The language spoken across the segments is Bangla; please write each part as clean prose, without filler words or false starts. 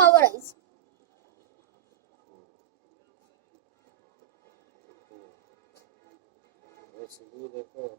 পাওয়ারাইজ।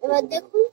এবার দেখুন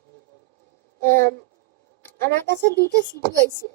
আমার কাছে দুটো সিপিইউ আছে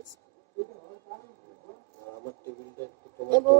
এবং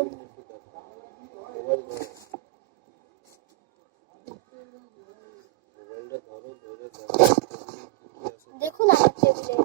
দেখুন আমার টেবিলে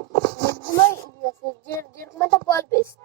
অনেকগুলো আছে, যেরকম একটা বল পেস্ট।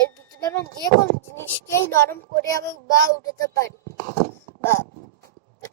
এর ভিতরে আমরা যে কোনো জিনিসকেই নরম করে আমি বা উঠাতে পারি, বা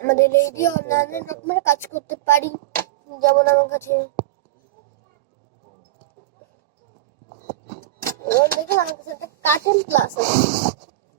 আমাদের রেডিও নানান রকমের কাজ করতে পারি। যেমন আমার কাছে দেখুন আমার কাছে একটা কার্টেন প্লাস আছে,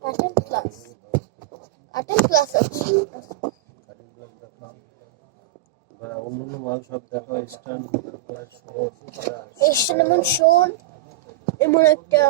কার্টেন প্লাস আছে। অন্যান্য মাল সব দেখো স্ট্যান্ড এমন শোন, এমন একটা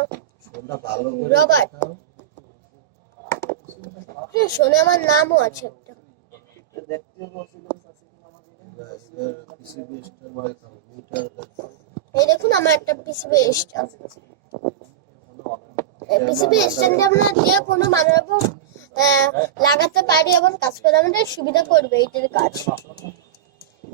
রবার্ট, শোনে আমার নামও আছে একটা। এই দেখুন আমার একটা পিসিবি স্ট্যান্ড। পিসিবি স্ট্যান্ডে আমরা যে কোনো মানের উপর লাগাতে পারি এবং কাজ করে আমাদের সুবিধা করবে এইটার কাজ।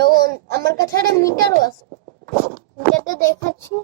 এবং আমার কাছে একটা মিটারও আছে, মিটারটা দেখাচ্ছি।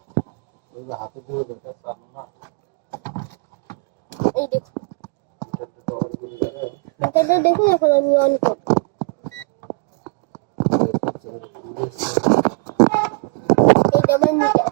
এই দেখুন মিটারটা দেখুন, এখন আমি অন করব। এইটা আমার মিটার।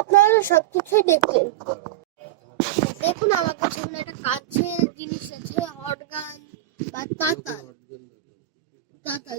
আপনারা সবকিছুই দেখলেন। দেখুন আমার কাছে একটা কাছের জিনিস আছে, হটগান বা তাতাল।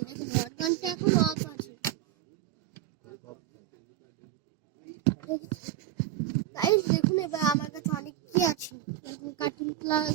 দেখুন হটগানটা এখন অফ আছে। গাইস দেখুন এবার আমার কাছে অনেক কি আছে, কার্টুন ক্লাস,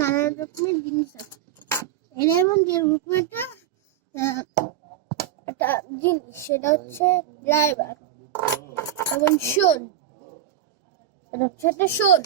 নানান রকমের জিনিস আছে। এর এমন যে একটা জিনিস, সেটা হচ্ছে ড্রাইভার এবং শোন। এটা হচ্ছে একটা শোন,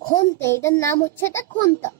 খন্তা, এটার নাম হচ্ছে এটা খন্তা।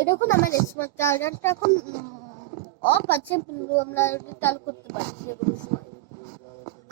এরকম আমার স্মার্ট চার্জারটা এখন অফ আছে, কিন্তু আমরা চালু করতে পারি যে কোনো সময়।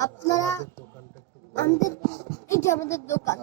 আপনারা আমাদের এই যে আমাদের দোকান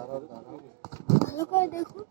ভালো করে দেখুন।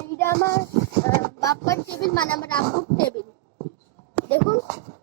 এইটা আমার বাপ্পার টেবিল, মানে আমার আব্বুর টেবিল। দেখুন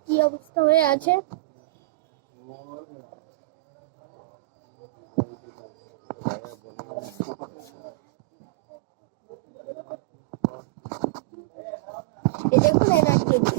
কি অবস্থা হয়ে আছে। দেখুন এনার টেবিল।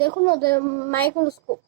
দেখুন ওদের মাইক্রোস্কোপ,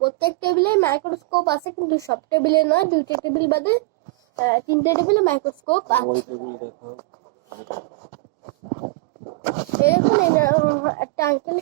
প্রত্যেক টেবিলে মাইক্রোস্কোপ আছে, কিন্তু সব টেবিলে নয়, দুইটা টেবিল বাদে তিনটে টেবিলে মাইক্রোস্কোপ আছে। দেখুন একটা আঙ্কেল,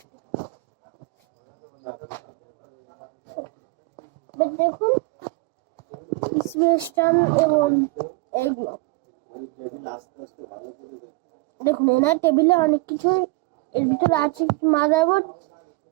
দেখুন স্পেশাল এবং এগুলো দেখুন এনার টেবিলে অনেক কিছু এর ভিতরে আছে। মাদারবোর্ড,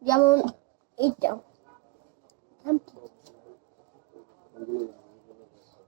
যেমন এইটা।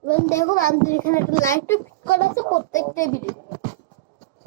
এবং দেখুন আমাদের এখানে একটা লাইট ফিট করা আছে, প্রত্যেক টেবিলে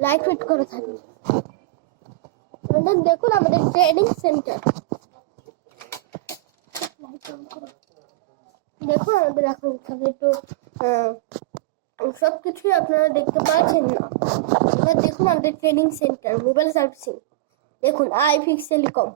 লাইট ফিট করা থাকে। দেখুন আমাদের ট্রেনিং সেন্টার, দেখুন আমাদের এখন একটু সবকিছুই আপনারা দেখতে পাচ্ছেন না। এবার দেখুন আমাদের ট্রেনিং সেন্টার, মোবাইল সার্ভিসিং। দেখুন আইফিক্স টেলিকম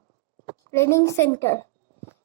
ট্রেনিং সেন্টার,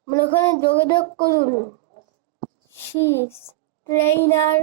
মানে ওখানে যোগাযোগ করুন ট্রেইনার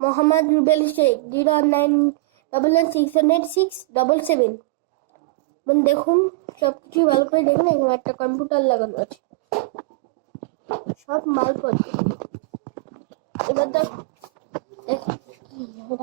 মোহাম্মদ রুবেল শেখ 09191618677। দেখুন সবকিছু ভালো করে দেখুন। এখানে একটা কম্পিউটার লাগানো আছে, সব মাল করছে। এবার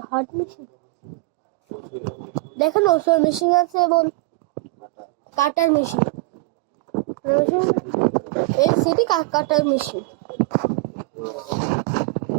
হার্ড মেশিন, দেখেন ওষুধ মেশিন আছে এবং কাটার মেশিন, এই সিটি কাটার মেশিন।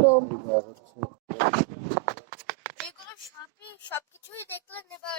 তো এইগুলো সবকিছুই দেখলেন। এবার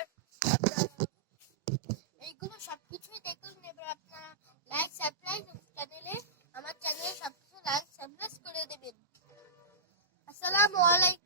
এইগুলো সবকিছুই দেখলেন। এবার আপনারা লাইক সাবস্ক্রাইব চ্যানেলে, আমার চ্যানেলে সবকিছু লাইক সাবস্ক্রাইব করে দেবেন। আসসালামু আলাইকুম।